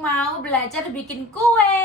mau belajar bikin kue.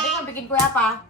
Adik mau bikin kue apa?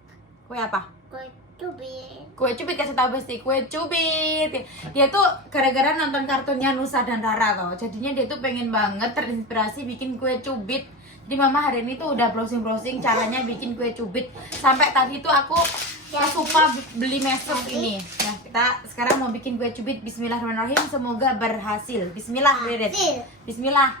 Kue apa? Kue cubit. Kue cubit, kasih tahu Besti, kue cubit. Dia tuh gara-gara nonton kartunnya Nusa dan Rara tuh. Jadinya dia tuh pengen banget terinspirasi bikin kue cubit. Jadi mama hari ini tuh udah browsing-browsing caranya bikin kue cubit. Sampai tadi tuh aku lupa beli mesuk ini. Nah, kita sekarang mau bikin kue cubit. Bismillahirrahmanirrahim. Semoga berhasil. Bismillah, Ririt. Bismillah.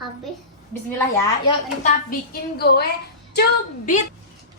Habis. Bismillah ya. Yuk kita bikin kue cubit.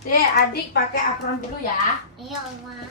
Adik pakai apron dulu ya. Iya, Oma.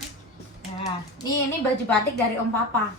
Nah, ini baju batik dari Om Papa.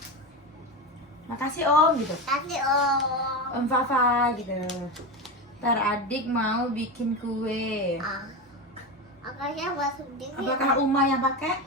Makasih Om gitu. Kasih Om. Om Papa gitu. Ntar adik mau bikin kue. Akasnya masuk di sini. Apakah Uma yang pakai?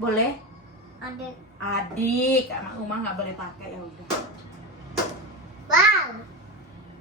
Boleh? Adik. Adik, sama Uma nggak boleh pakai, ya udah. Bang.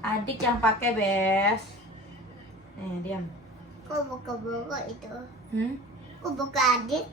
Adik yang pakai, Bes. Diam. Kok buka-buka itu? Kok buka adik?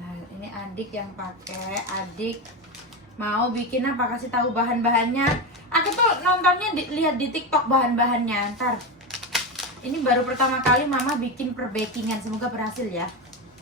Nah, ini adik yang pakai. Adik mau bikin apa? Kasih tahu bahan-bahannya. Aku tuh nontonnya lihat di TikTok bahan-bahannya. Ntar. Ini baru pertama kali Mama bikin perbaikingan. Semoga berhasil ya.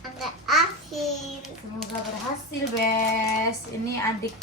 Ada asin. Semoga berhasil, Bes. Ini adik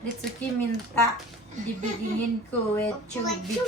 Ritsuki minta dibikinin kue cubit.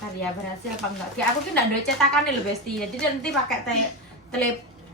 Ntar ya berhasil apa enggak? Kayak aku tuh enggak ada cetakan nih loh, Besti. Jadi nanti pakai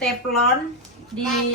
teflon di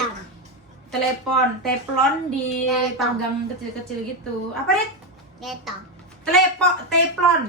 teflon dipanggang kecil-kecil gitu. Apa, Rit? Netong. Teflon.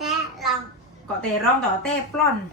Telong. Kok terong toh? Teflon.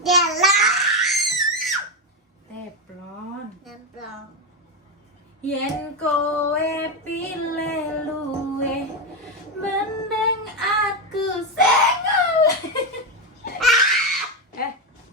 Telong. Teflon. Nemplong. Yen kowe pilih luwe mending aku senggol.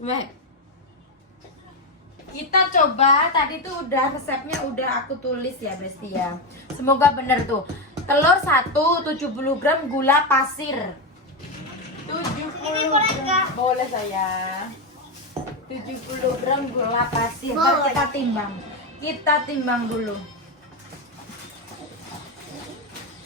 Weh. Kita coba, tadi tuh udah resepnya udah aku tulis ya, Besti ya. Semoga bener tuh. Telur 1, 70 gram gula pasir. 70 Ini boleh nggak? Boleh sayang. 70 gram gula pasir. Boleh. Ntar kita timbang. Kita timbang dulu.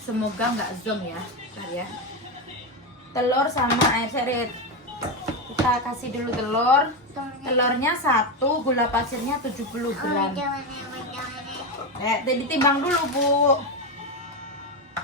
Semoga nggak zoom ya. Bentar ya. Telur sama air serit. Kita kasih dulu telur. Telurnya 1, gula pasirnya 70 gram. Ditimbang dulu, Bu.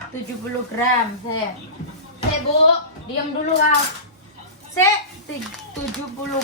70 gram, Bu, diam dulu lah. 70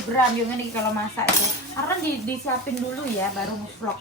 gram, yang ini kalau masak itu. Karena disiapin dulu ya, baru vlog.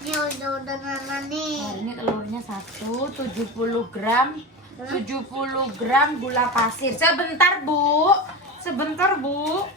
Ini udah lama nih. Nah, ini telurnya 1, 70 gram. 70 gram gula pasir. Sebentar, Bu. Sebentar, Bu.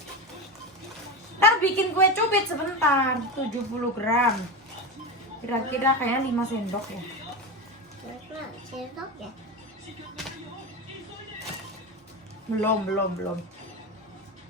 Ntar bikin kue cubit sebentar. 70 gram. Kira-kira kayaknya 5 sendok ya. Sendok ya? Belum.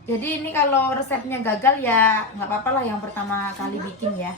Jadi ini kalau resepnya gagal ya nggak apa-apa lah, yang pertama kali bikin ya.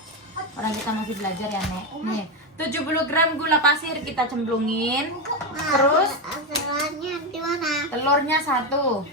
Orang kita masih belajar ya, Nek. Nih, 70 gram gula pasir kita cemplungin. Terus salahnya di mana? telurnya 1.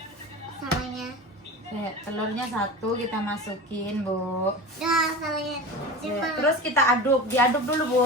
Salahnya. Telurnya 1 kita masukin, Bu. Ya, salahnya di mana? Terus kita aduk, diaduk dulu, Bu.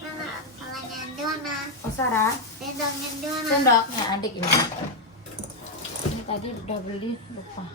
Mana? Salahnya di mana? Oh, Sarah. Sendoknya di mana? Sendoknya adik ini. Ini tadi udah beli, lupa.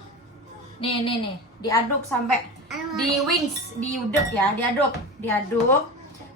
Nih, diaduk sampai di wings, diudek ya, diaduk.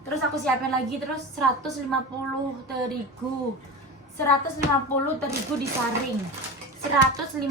Terus aku siapin lagi, terus 150 terigu. 150 terigu disaring. 150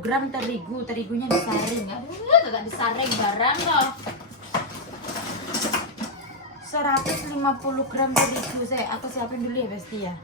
gram terigunya disaring. Aduh, enggak disaring barang loh. 150 gram terigu, aku siapin dulu ya, Besti ya.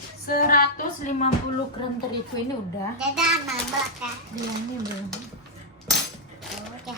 150 gram terigu ini udah. Dadah, nambah ya. Ini belum. Ya.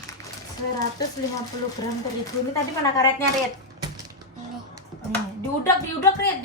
150 gram terigu ini tadi mana karetnya, Rit? Ini. Nih, diudek, Rit,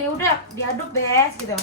diaduk, Bes, gitu.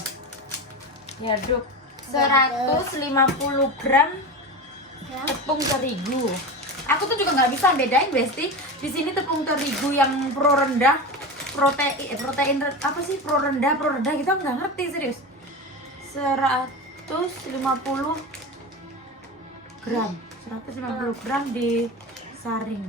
Diaduk. 150 gram tepung terigu. Aku tuh juga nggak bisa bedain, Besti. Di sini tepung terigu yang pro rendah, protein apa sih, pro rendah gitu, nggak ngerti serius. 150 gram 150 gram disaring.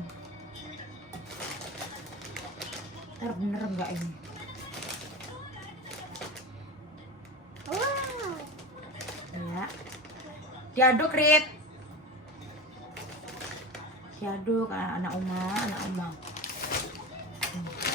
Ntar bener nggak ini? Diaduk, Rit. Diaduk, anak Uma.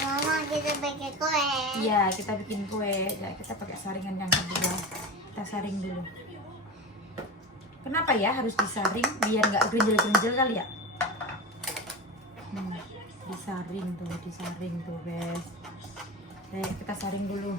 Mama, kita bikin kue. Iya, kita bikin kue. Ya, kita pakai saringan yang kedua. Kita saring dulu. Kenapa ya harus disaring? Biar nggak gerinjel-gerinjel kali ya? Disaring tuh, guys. Kita saring dulu.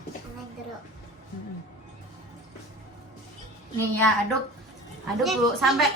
Nih ya, aduk Bu, sampai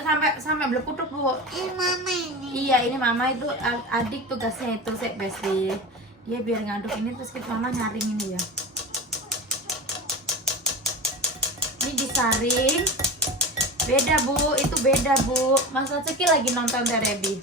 berputuk Bu. Ini mama ini. Iya, ini mama itu adik tugasnya itu Besti. Dia biar ngaduk ini terus kita mama nyaring ini ya. Ini disaring. Beda Bu, itu beda Bu. Mas Ceki lagi nonton Terebi.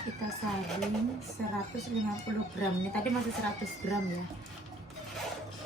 Kita saring 150 gram. Ini tadi masih 100 gram ya.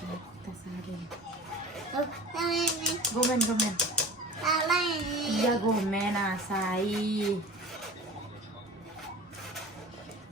Kita saring. Salah ini. Gomen. Salah ini. Iya gomen asai.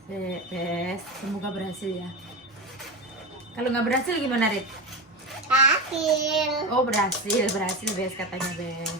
Bes, semoga berhasil ya. Kalau nggak berhasil gimana Rit? Hasil. Oh berhasil Bes katanya Bes.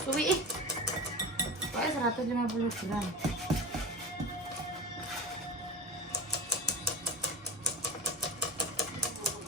Suwi, pokoknya 150 gram.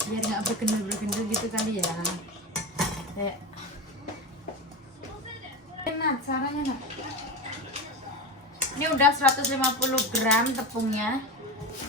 Biar nggak berkendul gitu kali ya. Kayak enak caranya nak. Ini udah 150 gram tepungnya.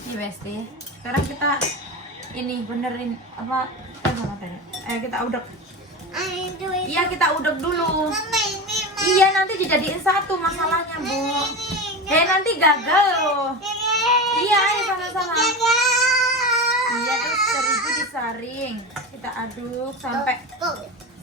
Nih Besti. Sekarang kita ini benerin apa sama tadi. Kita udek. Iya kita udek dulu. Mama ini. Iya nanti dijadiin satu masalahnya Bu. Nanti gagal loh. Iya ayo sama-sama. Iya terus terigu disaring. Kita aduk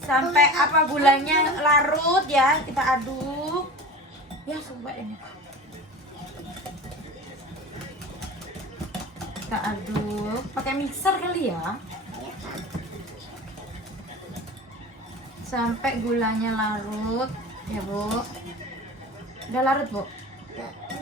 sampai apa gulanya larut ya. Kita aduk. Ya coba ini. Kita aduk pakai mixer kali ya. Sampai gulanya larut ya Bu. Udah larut Bu?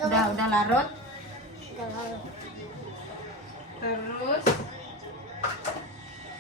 Udah larut. Terus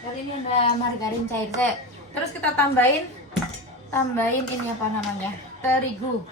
kali ini ada margarin cair saya. Terus kita tambahin ini apa namanya? Terigu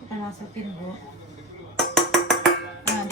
kita masukin Bu. Nah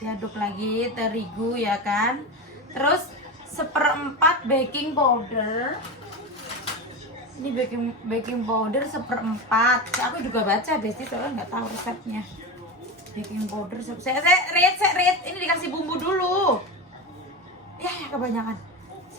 diaduk lagi terigu ya kan. Terus 1/4 baking powder. Ini baking powder 1/4. Aku juga baca Besti soalnya nggak tahu resepnya. Baking powder saya read ini dikasih bumbu dulu. Ya kebanyakan.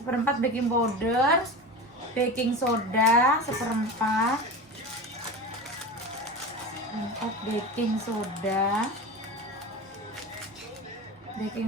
1/4 baking powder, baking soda 1/4. 1/4 baking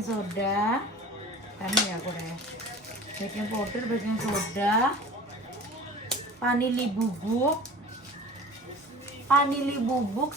soda. Ini ya aku deh. Baking powder, baking soda, vanili bubuk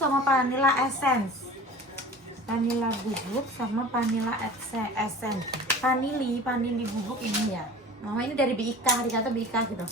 sama vanilla essence. Vanilla bubuk sama vanilla essence. Vanili bubuk ini ya. Mama ini dari BIK, dikata BIK gitu.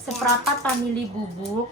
Seperempat vanili bubuk.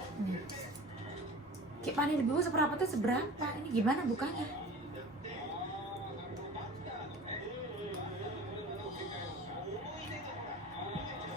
Vanili bubuk seperempat itu seberapa? Ini gimana bukanya?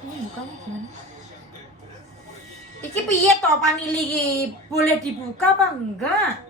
Ini bukanya gimana? Iki piye toh vanili iki? Boleh dibuka apa enggak?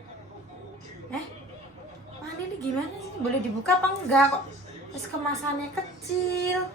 Vanili gimana sih? Boleh dibuka apa enggak kok? Terus kemasannya kecil.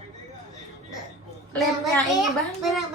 Lemnya ini banyak.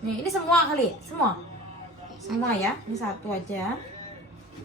Nih, ini semua kali? Semua ya? Ini satu aja.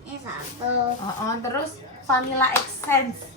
Ini satu. Terus vanilla essence.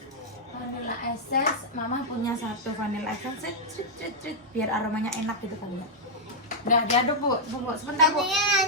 Mama punya satu vanilla essence. Biar aromanya enak gitu kali ya. Udah diaduk Bu, sebentar Bu.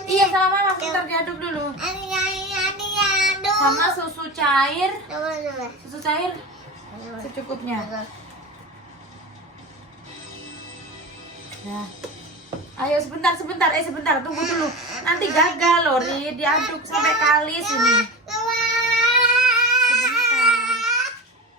Iya sama Mama, sebentar diaduk dulu. Sama susu cair. Susu cair secukupnya. Nah. Ayo sebentar, tunggu dulu. Nanti gagal loh, diaduk sampai kalis ini. Sebentar.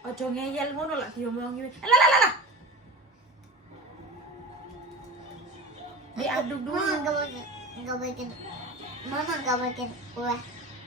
Ojo ngeyel ngono lah diomongin. Lah. Diaduk dulu. Mama gak bikin kue.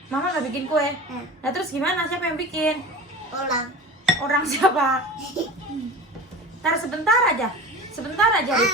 Mama nggak bikin kue. Nah terus gimana? Siapa yang bikin? Orang. Orang siapa? Ntar sebentar aja. Sebentar aja, Rit.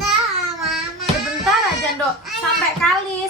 Mama. Sebentar aja, Dok. Sampai kalis.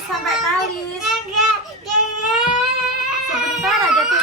Sebentar aja tuh.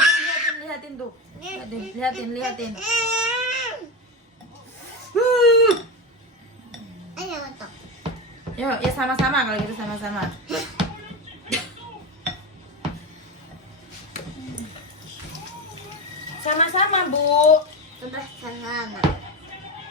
Lihatin tuh. Lihatin. Ayo betul. Yuk, ya sama-sama kalau gitu sama-sama. Sama-sama, Bu. Sudah sama.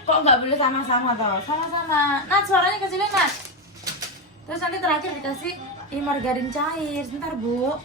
Kok nggak boleh sama-sama toh? Sama-sama. Nat, suaranya kecilin, Nat. Terus nanti terakhir dikasih ini margarin cair. Sebentar, Bu.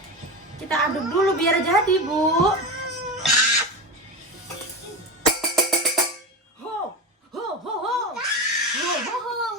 Kita aduk dulu biar jadi, Bu. Ho, ho, ho, ho. Ho, ho, ho.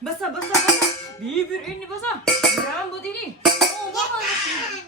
Basah. Bibir ini basah. Rambut ini. Oh, basah.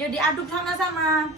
Jadi aduk sama-sama.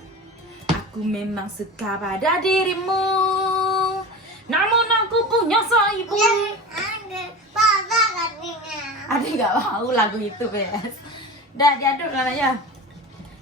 Aku memang suka pada dirimu, namun aku punya saibu. Adik nggak mau lagu itu, Bes. Udah diaduk namanya.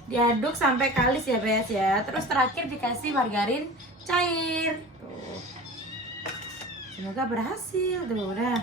Diaduk sampai kalis ya, Bes ya. Terus terakhir dikasih margarin cair. Tuh. Semoga berhasil. Tuh udah.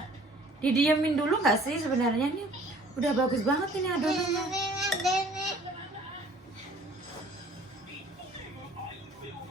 Didiemin dulu nggak sih sebenarnya nih? Udah bagus banget ini adonannya.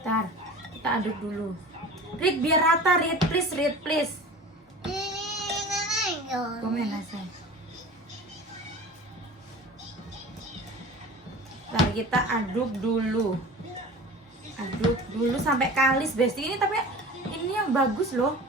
Ntar, kita aduk dulu. Rit, biar rata, Rit. Please. Komen aja. Ntar kita aduk dulu. Sampai kalis, Besti. Ini tapi ini yang bagus loh.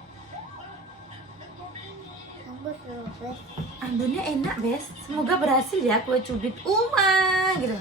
Adonnya enak, Bes. Semoga berhasil ya kue cubit Uma gitu.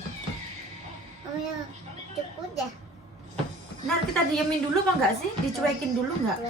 Cukup ya. Nah, kita diemin dulu apa enggak sih? Dicuekin dulu enggak?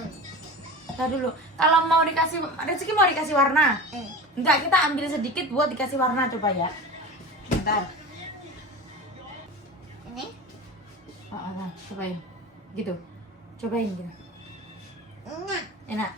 Ntar dulu. Kalau mau dikasih, Rezeki mau dikasih warna? Enggak, kita ambil sedikit buat dikasih warna coba ya. Bentar. Ini? Oh, cobain. Gitu. Cobain gitu. Enak.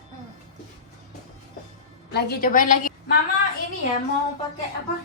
Lagi cobain lagi. Mama ini ya mau pakai apa?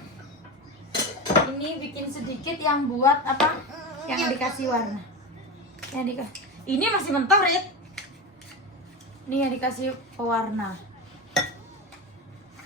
Ini bikin sedikit yang buat apa? Yang dikasih warna. Ini masih mentah, Rit. Ini yang dikasih pewarna.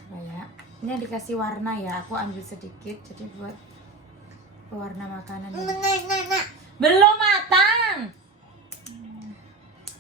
Ya. Ini yang dikasih warna ya. Aku ambil sedikit jadi buat pewarna makanan. Belum matang.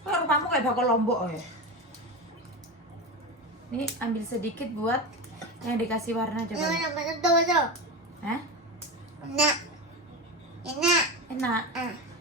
Kok rupamu kayak bakal lombok ya? Ini ambil sedikit buat yang dikasih warna coba. Hah? Enak.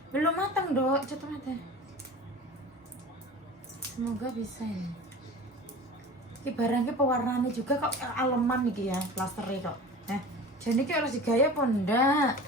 Belum matang, Dok. Coba matang. Semoga bisa ini. Ini barangnya pewarnanya juga kok aleman nih ya, plasternya kok. Jadi kayak harus digaya apa enggak?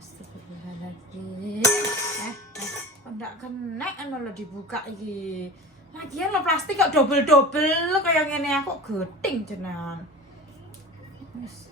Astagfirullahaladzim. Enggak kena lo dibuka iki. Lagian lo plastik kok double kayak ngene aku geding jenengan. Wes.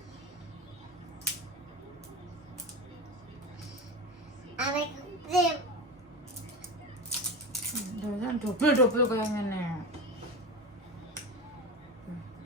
Double kayak ngene.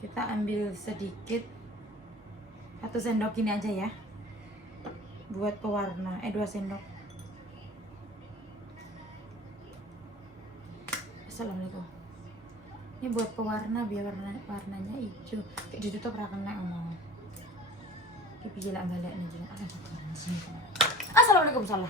Kita ambil sedikit 1 sendok ini aja ya. Buat pewarna. 2 sendok. Assalamualaikum. Ini buat pewarna biar warnanya hijau. Kayak ditutup ra kena ngomong. Iki piye lak balik nih jeneng. Assalamualaikum salam.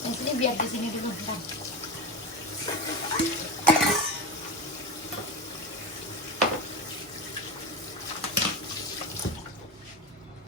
Yang sini biar di sini dulu bentar.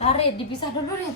Tarik, dipisah dulu, Rit.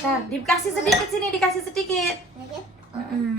Ntar, dikasih sedikit sini, dikasih sedikit.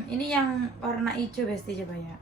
Ini yang warna hijau, Besti, coba ya.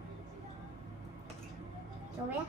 Coba ya.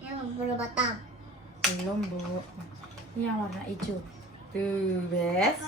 Yang belum matang. Belum, Bu. Ini yang warna hijau. Tuh, Bes.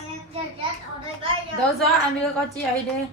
Dozo, ambil koci, ayo deh.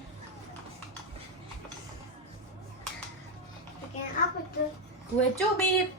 Bikin apa tuh? Kue cubit.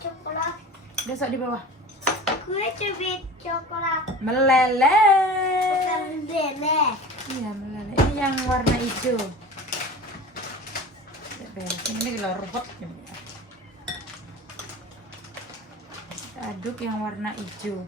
Coklat. Besok di bawah. Kue cubit coklat. Meleleh. Bukan bele. Iya meleleh. Ini yang warna hijau. Ini lorot. Aduk yang warna hijau.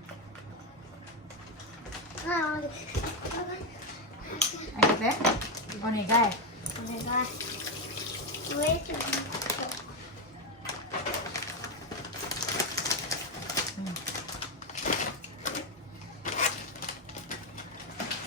Ayo teh. Oh nih guys. Kue cubit.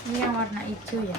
Ini yang warna hijau ya.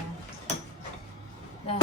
Dah.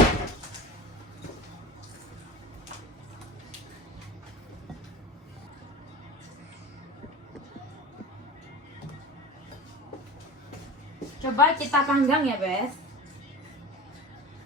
Coba kita panggang ya, Bes.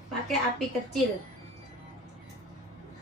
Pakai api kecil.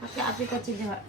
Pakai api kecil coba.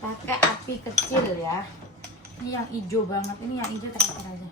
Pakai api kecil ya. Ini yang hijau banget. Ini yang hijau terakhir aja.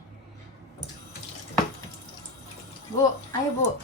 Bu, ayo Bu.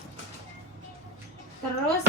Terus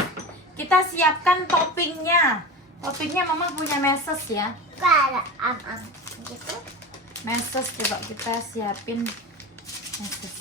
kita siapkan toppingnya. Toppingnya Mama punya meses ya. Ada am gitu. Meses coba kita siapin meses.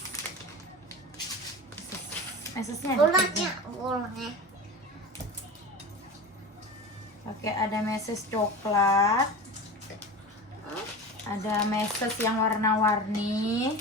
Mesesnya ada Ulangnya, tiga. ulangnya. Oke, ada meses coklat. Ada meses yang warna-warni.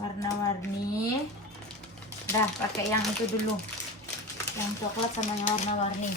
Warna-warni. Dah, pakai yang itu dulu. Yang coklat sama yang warna-warni.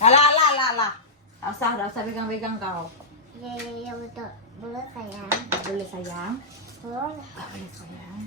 Alah. Gak usah pegang-pegang kau. Ya betul. Boleh sayang. Gak boleh sayang. Boleh. Gak boleh sayang.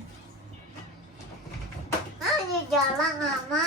Ini jalan mama.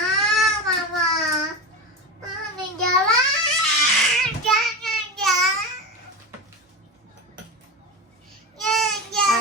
Ini jalan. Jangan jalan.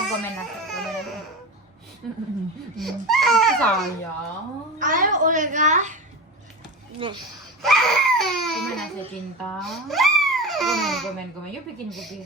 Komen aku. Sayang. Ayo udah. Nih. Komen aku cinta. Komen. Yuk bikin cubit.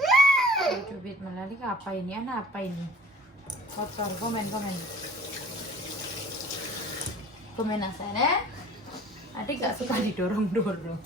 Cubit melali apa ini? Anak apa ini? Kotor. Komen. Komen asana. Adik gak suka didorong-dorong.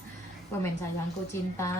Komen sayangku cinta.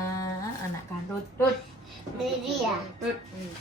Anak kan Tut. Ini dia. Tut.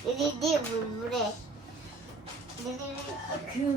Ini dia boleh. Ini.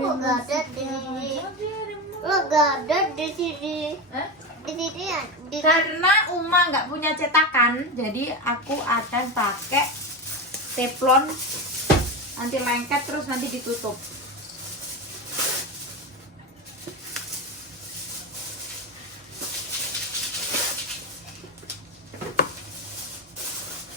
Oh, gak ada di sini. Oh, gak ada di sini. Hah? Ini dia. Karena Uma nggak punya cetakan, jadi aku akan pakai teflon anti lengket terus nanti ditutup.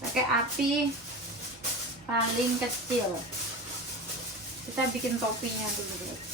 Pakai api paling kecil. Kita bikin toppingnya dulu guys.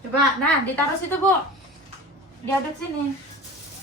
Coba, nah ditaruh situ Bu. Diaduk sini.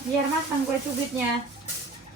Biar matang kue cubitnya.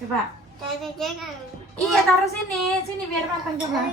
Coba. Jangan. Iya taruh sini biar matang coba.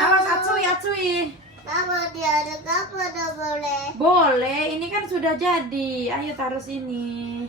Awas atsui. Apa dia ada apa udah boleh? Boleh, ini kan sudah jadi. Ayo taruh sini.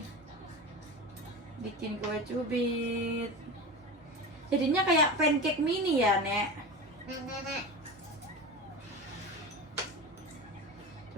Bikin kue cubit. Jadinya kayak pancake mini ya, Nek. Nenek.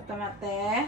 Cotomate.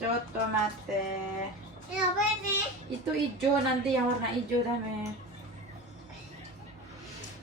Ini apa ini? Itu hijau nanti yang warna hijau Tame.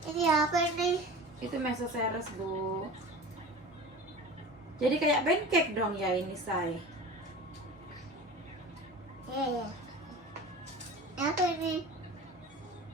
Ini apa ini? Itu mesoceres Bu. Jadi kayak pancake dong ya ini say. Iya. Apa ini?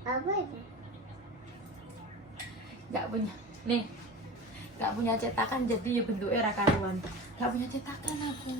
Apa ini? Gak punya. Nih. Gak punya cetakan jadi ya bentuknya rakaruan. Gak punya cetakan aku.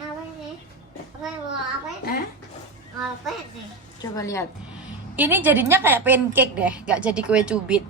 Apa ini? Apa ini? Apa ini? Coba lihat. Ini jadinya kayak pancake deh, gak jadi kue cubit.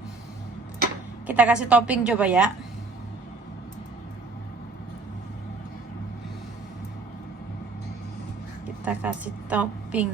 Kita kasih topping coba ya. Kita kasih topping.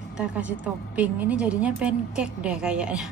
Kita kasih topping. Ini jadinya pancake deh kayaknya.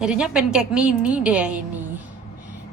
Jadinya pancake mini deh ini.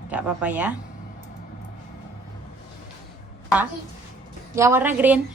Gak apa-apa ya. Yang warna green.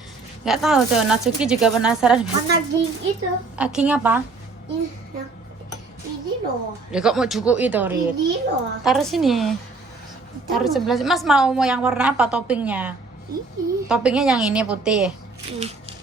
Gak tahu tuh, Natsuki juga penasaran. Warna green itu. King apa? Ini loh. Ya kok mau cukup itu, Rit? Ini loh. Taruh sini. Taruh sebelah sini. Mas mau yang warna apa toppingnya? Ini. Toppingnya yang ini putih.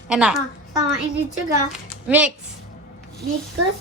Enak. Ah, sama ini juga. Mix. Mikus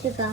juga.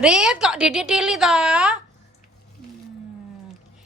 Rit kok didili toh?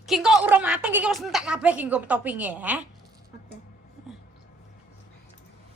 King kok urung mateng iki wis entek kabeh King kok toppinge, Oke.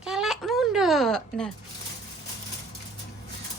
Kelekmu nduk. Nah.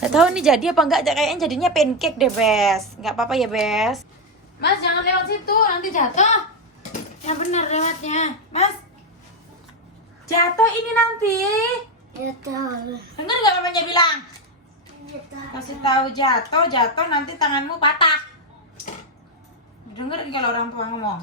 Gak tahu nih jadi apa enggak, kayaknya jadinya pancake deh, Bes. Enggak apa-apa ya, Bes. Mas, jangan lewat situ, nanti jatuh. Yang benar lewatnya. Mas. Jatuh ini nanti. Ya tahu. Dengar enggak mamanya bilang? Ya tahu. Kasih tahu jatuh nanti tanganmu patah. Dengar kalau orang tua ngomong.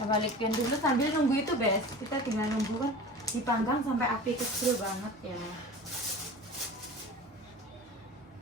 Kita balikin dulu sambil nunggu itu, Bes. Kita tinggal nunggu kan dipanggang sampai api kecil banget ya.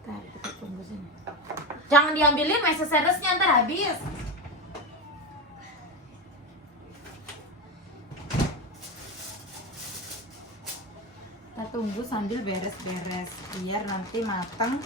Ntar kita tunggu sini. Jangan diambilin meseseresnya ntar habis. Kita tunggu sambil beres-beres biar nanti matang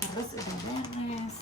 terus udah beres.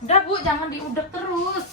Udah Bu, jangan diudek terus.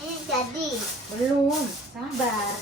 Ini jadi. Belum, sabar.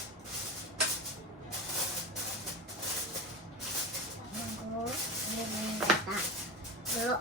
Dulu.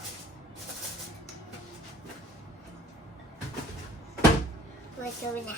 Gue cobain ya.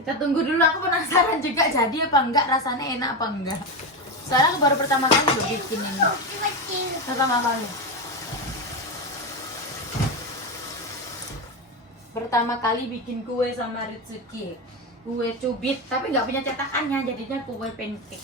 Kita tunggu dulu, aku penasaran juga jadi apa enggak, rasanya enak apa enggak. Soalnya aku baru pertama kali loh bikin ini. Pertama kali. Pertama kali bikin kue sama Ritsuki. Kue cubit, tapi nggak punya cetakannya, jadinya kue pancake.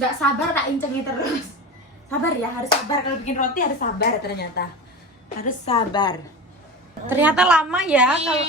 Nggak sabar tak incengi terus. Sabar ya, harus sabar. Kalau bikin roti harus sabar ternyata. Harus sabar. Ternyata lama ya kalau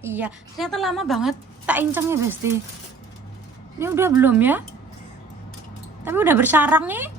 iya, ternyata lama banget tak inceng ya, Besti. Ini udah belum ya? Tapi udah bersarang nih.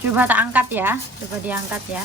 Coba tak angkat ya, coba diangkat ya.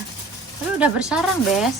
Tapi udah bersarang, Bes.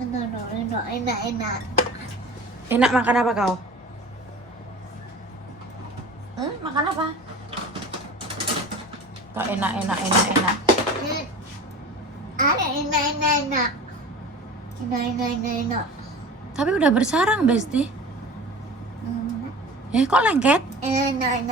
Enak. Enak makan apa kau? Makan apa? Kok enak. Ada enak. Enak. Tapi udah bersarang, Besti. Kok lengket? Enak.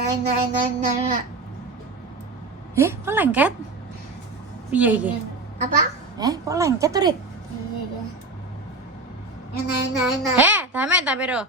Kok lengket? Piye iki? Apa? Kok lengket tuh, Rit? Iya. Enak. Dame tapi ro.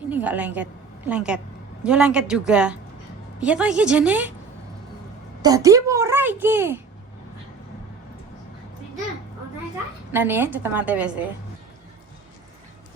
Ini enggak lengket. Yo lengket juga. Piye to iki jene? Dadi apa ora iki? Tidak, udah kan? Nah nih, kita mati biasa.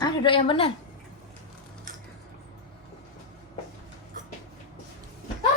Duduk yang benar.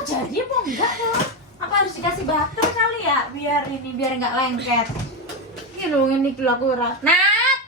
Jadi apa enggak tuh? Apa harus dikasih butter kali ya? Biar enggak lengket. Iki lho ngene iki lho aku ora. Nat.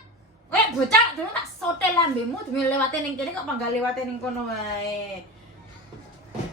Bocah dulu tak sote lambemu demi lewatin ning kene kok mangga lewatin ning kono wae.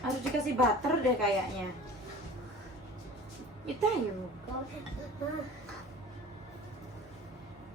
Harus dikasih butter deh kayaknya. Kita yuk.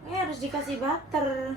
Harus dikasih butter.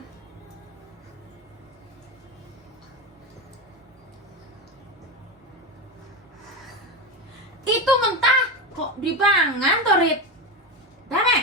Itu mentah kok dipangan torit. Dame.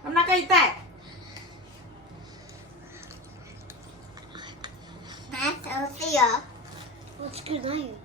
Pernah kaite? Nah, selesai ya. Meski naik.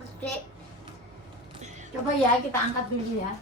Oke. Coba ya kita angkat dulu ya.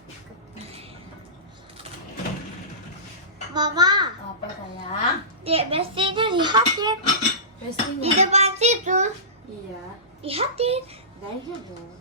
Mama. Apa sayang? Dek bestinya lihatin. Di Bestinya. depan situ. Iya. Lihatin. Gaya dong.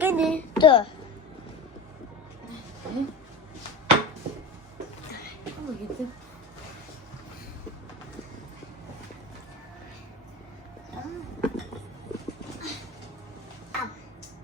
Ini tuh. Kok begitu?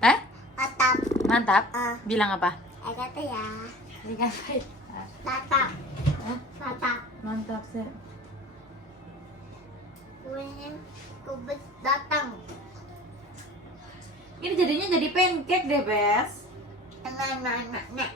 Hah? Tatap. Mantap. Ah. Bilang apa? Kata ya. Dikasih. Tatap. Hah? Tatap. Mantap sih. Kuenya kubet datang. Ini jadinya jadi pancake deh, Bes. Nah.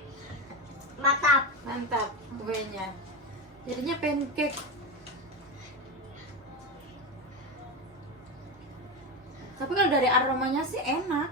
Mantap. Mantap kuenya. Jadinya pancake. Tapi kalau dari aromanya sih enak.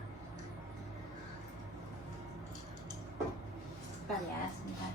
Bentar ya, sebentar.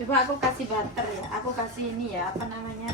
Coba aku kasih butter ya. Aku kasih ini ya, apa namanya?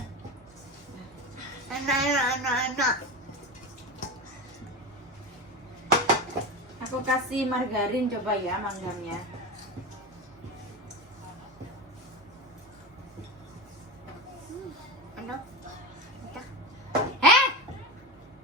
Anak. Aku kasih margarin coba ya manggangnya. Aduh.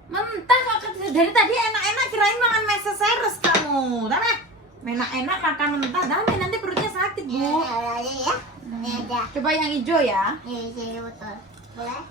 Mentah kok dari tadi enak-enak kirain makan meseseres kamu. Dah. Enak-enak makan mentah, Dami nanti perutnya sakit, Bu. Ya. Ini aja. Coba yang hijau ya. Ini betul. Boleh?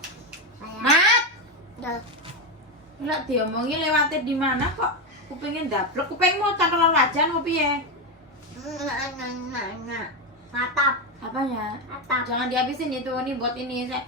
Saya. Mat. Tuh. Lah diomongin lewatnya di mana kok? Kupingin dablek, kupingmu tak terlalu ajan apa piye? Nah. Mantap. Apanya? Mantap. Jangan dihabisin itu, ini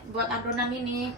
buat adonan ini.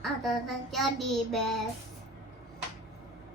Adonan jadi bes.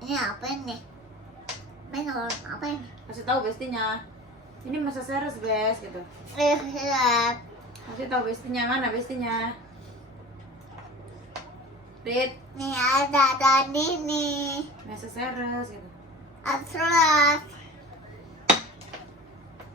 Ini apa ini? Menor apa ini? Kasih tahu bestinya. Ini meseseres, Bes gitu. Lihat. Kasih tahu bestinya, mana bestinya? Rit, Nih ada tadi nih. meseseres gitu. Atlas.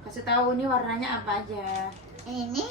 Kasih tahu ini warnanya apa aja. Ini.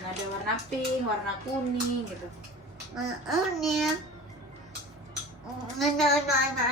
Ada warna pink, warna kuning gitu. Ini.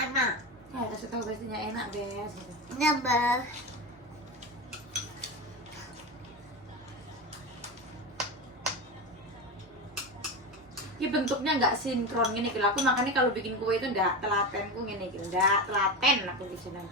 Anak. Kasih tahu bestinya enak, Bes gitu. Nambah. Ini bentuknya nggak sinkron gini kalau aku makanya kalau bikin kue itu nggak telatenku gini gitu, nggak telaten aku di sini,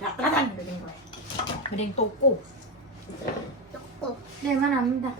nggak telaten bikin kue, bikin toko. Cukup. Dari mana minta?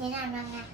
Ini anaknya.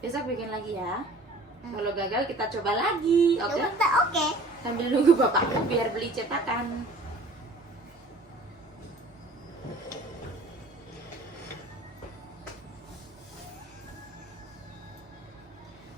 Besok bikin lagi ya. Kalau gagal kita coba lagi, oke? Oke. Sambil nunggu bapakku biar beli cetakan.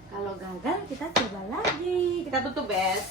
Kalau gagal kita coba lagi. Kita tutup, Bes.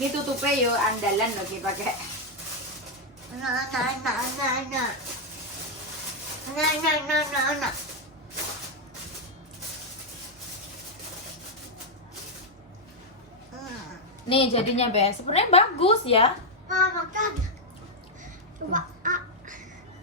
Ini tutupnya yo andalan loh kita pakai. Anak. Nih jadinya, Bes. Sebenarnya bagus ya. Makan. Coba.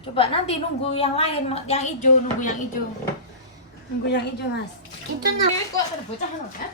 Coba nanti nunggu yang lain, yang hijau, nunggu yang hijau. Nunggu yang hijau, Mas. Itu namanya Kok terbocah kan?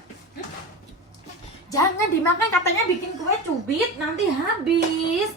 Jangan dimakan, katanya bikin kue cubit nanti habis.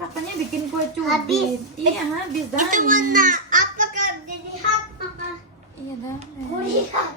Katanya bikin kue cubit. Habis. Iya, habis Dani. itu mana? Apakah dilihat maka? Iya, Dani. Mau lihat.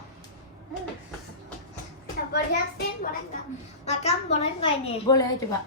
Coba lihatin boleh nggak? Makan boleh nggak ini? Boleh coba.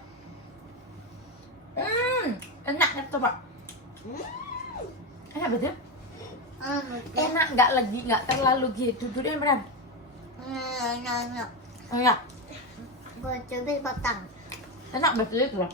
Enak ya, coba. Enak betul? Enak, nggak terlalu gitu. Duduknya beneran. Enak. Enak. Gue coba batang. Enak betul itu loh.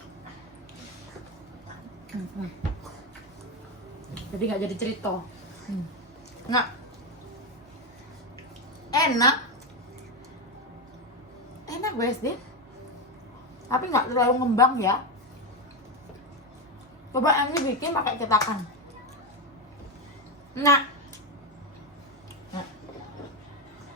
Jadi nggak jadi cerita. Enak. Enak BSD. Tapi nggak terlalu ngembang ya. Coba yang ini bikin pakai cetakan. Enak.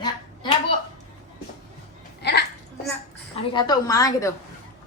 Enak Bu. Enak. Enak. Arigato Uma gitu.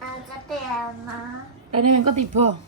Kata Tiana. Rene engko tiba.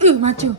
Maju.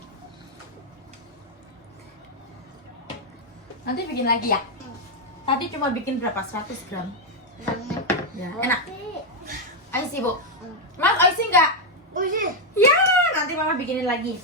Nanti bikin lagi ya. Tadi cuma bikin berapa? 100 gram. Ya, enak. Ayo sih, Bu. Mas, ayo sih enggak? Ya, nanti Mama bikinin lagi.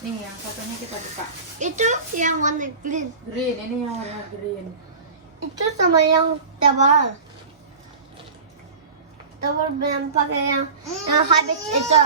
Nih, yang satunya kita buka. Itu yang warna green. Green, ini yang warna green. Itu sama yang tebal. Tebal yang pakai yang habis itu.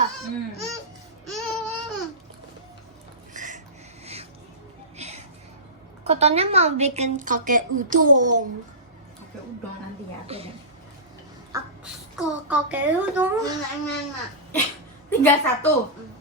Katanya mau bikin kakek udang. Pakai udang nanti ya, ada deh. Kakek udang. Tinggal 1.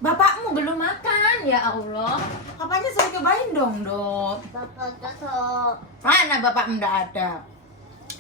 Bapakmu belum makan, ya Allah. Bapaknya saya cobain dong, Dok. Bapak jatuh. Mana bapakmu nggak ada?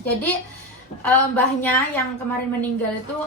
Jadi mbahnya yang kemarin meninggal itu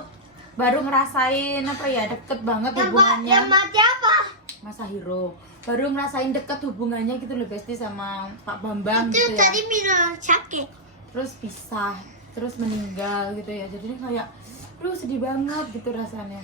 baru ngerasain apa ya, deket banget hubungannya. Yang mati apa? Mas Hiro baru ngerasain deket hubungannya gitu loh, Besti, sama Pak Bambang Itu gitu ya. tadi bilang sakit. Terus pisah, terus meninggal gitu ya. Jadi kayak, aduh sedih banget gitu rasanya.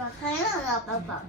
Makanya nggak apa-apa.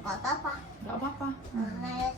Nggak apa-apa. Nggak apa-apa. Nangis.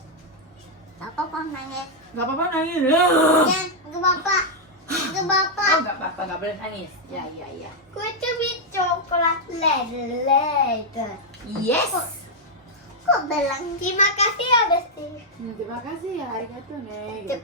Nggak apa-apa nangis. Nggak apa-apa nangis. Ya, ke bapak. Ke bapak. Oh nggak apa-apa, nggak boleh nangis. Ya. Kue cubit coklat lele. Yes. Kok bilang terima kasih ya Besti? Terima kasih ya, arigato nih.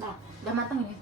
Nah, udah mateng nih.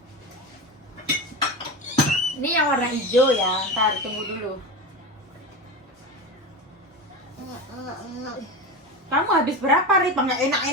Ini yang warna hijau ya, ntar tunggu dulu. Kamu habis berapa, Rip? Nggak enak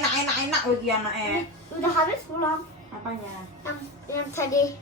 lagi anaknya. Udah habis belum? Apanya? Yang tadi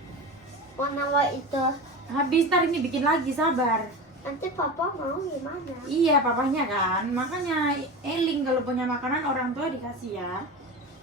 warna white itu. Habis, ntar ini bikin lagi, sabar. Nanti papa mau gimana? Iya, papahnya kan. Makanya Eling kalau punya makanan orang tua dikasih ya.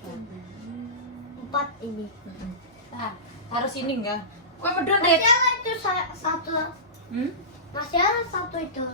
4 ini. Nah, harus ini enggak? Kue medun, Masih Rip. ada itu satu. Masih ada satu itu.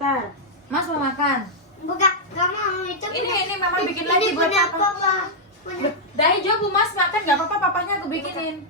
Ntar, Mas mau makan. Bukan, kamu itu. Ini Mama bikin lagi buat punya papa. papa. Punya. Dari Jo, Bu Mas makan nggak apa-apa, papanya aku bikinin.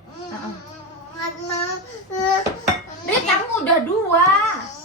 Rip, kamu udah 2.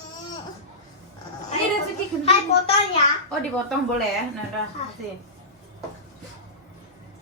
Ini rezeki gede. Hai potong ya. Oh, dipotong boleh ya? Nah, dah, kasih.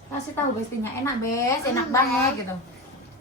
Kasih tahu Bestinya, enak, Bes, enak banget gitu.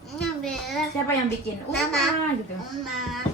Ini beres. Siapa yang bikin? Mama. gitu. Mama.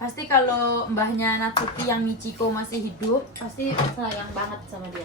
Pasti kalau mbahnya Natsuki yang Michiko masih hidup, pasti sayang banget sama dia.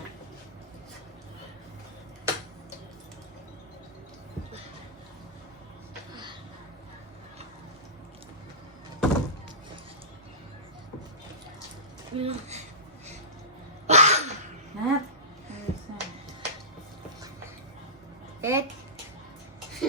Nat,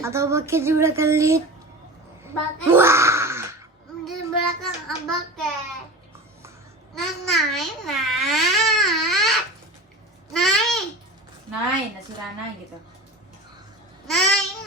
Atau pakai di belakang lid. Wah. Di belakang abake. Naik. Nai, nasi Rana gitu. Naik.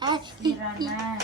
Nasi Rana.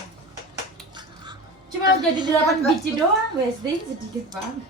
Cuma jadi 8 biji doang, Besti, sedikit banget.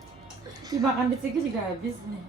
Dimakan sedikit juga habis nih.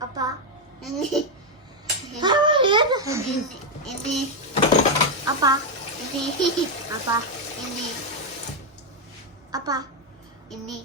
Apa? Ini. Ini. Apa? Ini. Apa? Ini. Apa? Ini.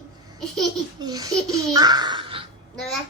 Udah ya?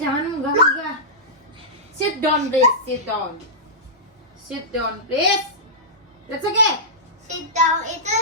Jangan munggah-munggah. Sit down, please. Sit down, please. That's okay. Sit down itu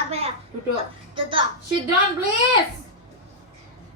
apa ya? Duduk. Duduk. Sit down, please.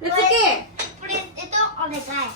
That's okay. Please itu onegai.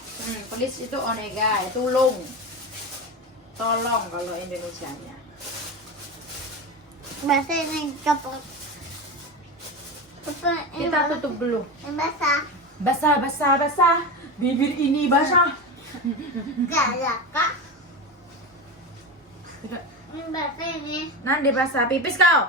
Please itu onegai, tolong. Tolong kalau Indonesianya. Bahasa ini kapok. Kita tutup dulu. Yang basah. Basah. Bibir ini basah. Enggak ya, Kak. Tidak. Ini basah ini. Nanti basah pipis kau.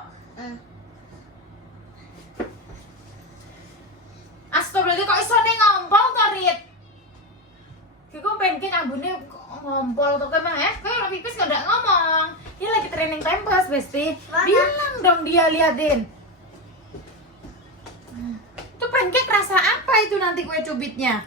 Astagfirullah, kok iso nih ngompol to, Rit? Kiko pengen ambune ngompol to kemang kau pipis kau ndak ngomong. Dia lagi training pampers, Besti. Bilang dong dia, liatin. Tuh pancake rasa apa itu nanti kue cubitnya?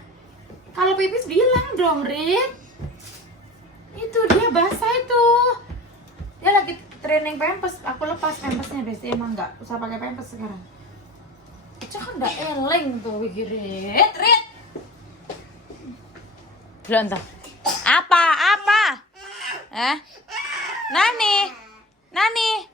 Kalau pipis bilang dong, Rit. Itu dia basah itu. Dia lagi training pampers. Aku lepas pampersnya, Besti. Emang nggak usah pakai pampers sekarang. Itu kan nggak eleng tuh, Rit. Belum entah. Apa? Nani.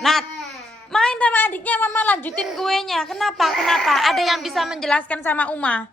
Nat, main sama adiknya, Mama lanjutin kuenya. Kenapa? Ada yang bisa menjelaskan sama Uma?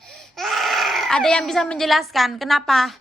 Ada yang bisa menjelaskan kenapa?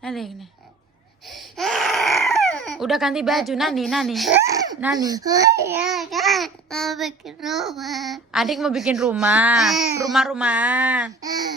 Nani. Udah ganti baju, Nani. Ya kan, mau bikin rumah. Adik mau bikin rumah.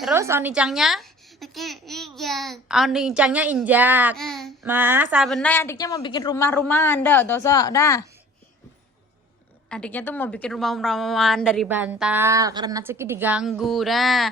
Terus Onicangnya? Bikin injak. Onicangnya injak. Mas, sebenarnya adiknya mau bikin rumah-rumahan dah, dah. Adiknya tuh mau bikin rumah-rumahan dari bantal karena Seki diganggu, dah.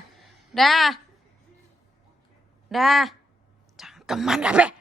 Cangkeman apa?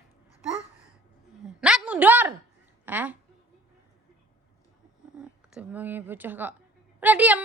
Nat mundur. Tembangnya bocah kok. Udah diem.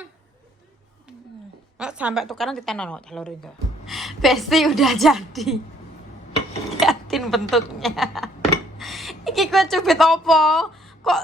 Sampai tukaran ditenon telur itu. Besti udah jadi. Liatin bentuknya. Iki kue cubit apa? Kok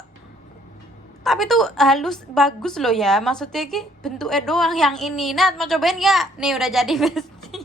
tapi tuh halus bagus loh ya. Maksudnya iki bentuknya doang yang ini. Nat mau cobain nggak? Nih udah jadi Besti.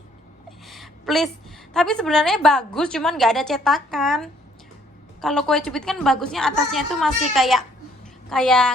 Please. Tapi sebenarnya bagus, cuman nggak ada cetakan. Kalau kue cubit kan bagusnya atasnya tuh masih kayak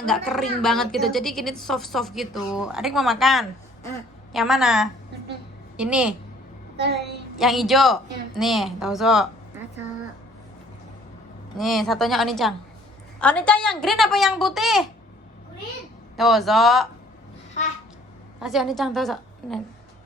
nggak kering banget gitu. Jadi gini tuh soft gitu. Adik mau makan? Yang mana? Ini. Yang hijau. Nih, Tauso. Nih, satunya Onicang. Onicang yang green apa yang putih? Green. Tauso. Kasih Onicang Tauso.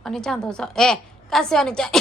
Onicang Tauso. Kasih Onicang.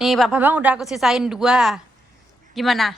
Nih, Papa Bang udah aku sisain 2. Gimana?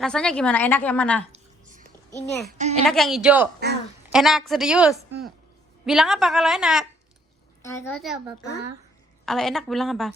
Rasanya gimana? Enak yang mana? Ini. Enak yang hijau. Enak serius. Bilang apa kalau enak? Makasih ya, Papa. Kalau enak bilang apa?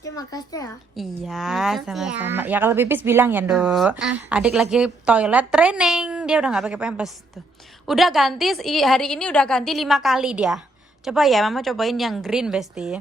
Terima kasih ya. Iya, Makasih sama-sama. Ya kalau pipis bilang ya, Dok. Adik lagi toilet training, dia udah nggak pakai pampers tuh. Udah ganti hari ini udah ganti 5 kali dia. Coba ya, Mama cobain yang green, Besti.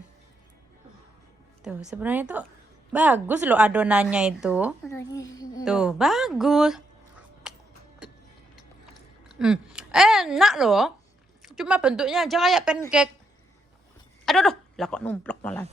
Tuh, sebenarnya tuh bagus loh adonannya itu. Tuh, bagus. Enak loh. Cuma bentuknya aja kayak pancake. Aduh, lah kok numplok malah.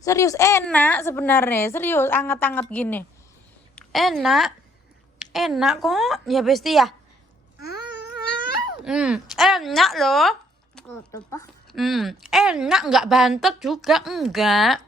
Serius enak sebenarnya. Serius, anget-anget gini. Enak kok. Ya Besti ya. Enak loh. Enak, nggak bantet juga, enggak.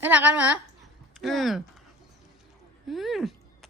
Enak kan, Ma?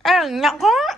Enak kok.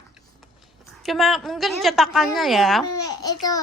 Cuma mungkin cetakannya ya. Itu.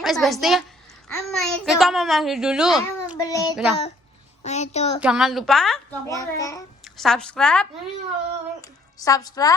Besti ya. Kita mau mandi dulu. Mau beli itu. Itu. Jangan lupa subscribe.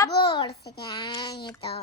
Bursnya itu.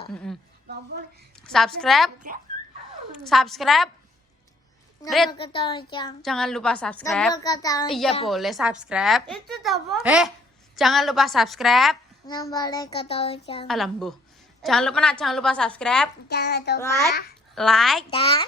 Subscribe. Rit. Nama ketonjang. Jangan lupa subscribe. Nama ketonjang. Iya boleh subscribe. Itu tombol. Jangan lupa subscribe. Nama ketonjang. Alambuh. Jangan lupa subscribe, Jangan lupa like, dan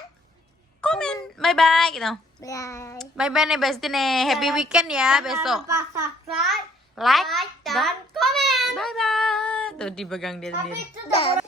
komen. Bye bye gitu. bye. Bye bye nih Besti nih. Happy weekend ya besok. Jangan lupa subscribe, Like dan komen. bye bye. Tuh dipegang dia Tapi sendiri. itu udah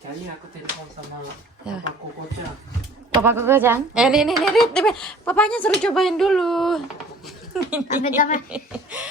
Jadi aku telepon sama Ya. Papa Kokoca. Papa Kocang. Nih, papanya suruh cobain dulu.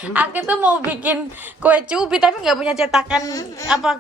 Aku tuh mau bikin kue cubit tapi nggak punya cetakan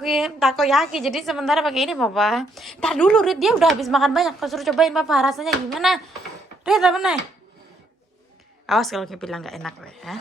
kue takoyaki, jadi sementara pakai ini Papa. Ntar dulu Rit, dia udah habis makan banyak. Kau suruh cobain Papa, rasanya gimana? Rit, apa nih? Awas kalau dia bilang nggak enak ya.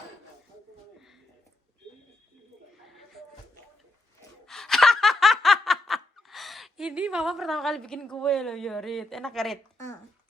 Ini Mama pertama kali bikin kue loh ya Rit. Enak ya Rit?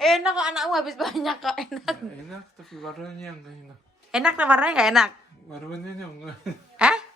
Enak kok, anakmu habis banyak kok. Enak. Enak tapi warnanya enggak enak. Enak tapi warnanya nggak enak? Warnanya enggak.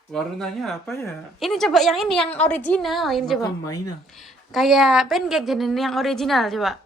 Warnanya apa ya? Ini coba yang ini, yang original. Ini coba. Makan mainan. Kayak pancake jadi ini yang original coba.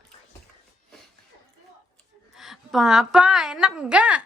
Papa, enak enggak?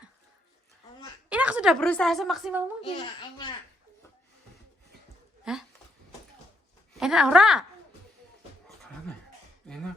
Enak. Ini aku sudah berusaha semaksimal mungkin. Enak. Hah? Enak ora? Mana? Enak.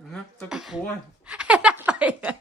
Enak tapi kuat. Enak ta ya?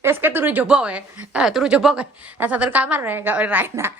Wes ke turu jobo we. Turu jobo ke. Rasa turu kamar we, gak ora enak.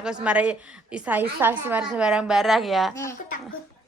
Aku semarai isa-isa sembarang-barang ya. Aku takut.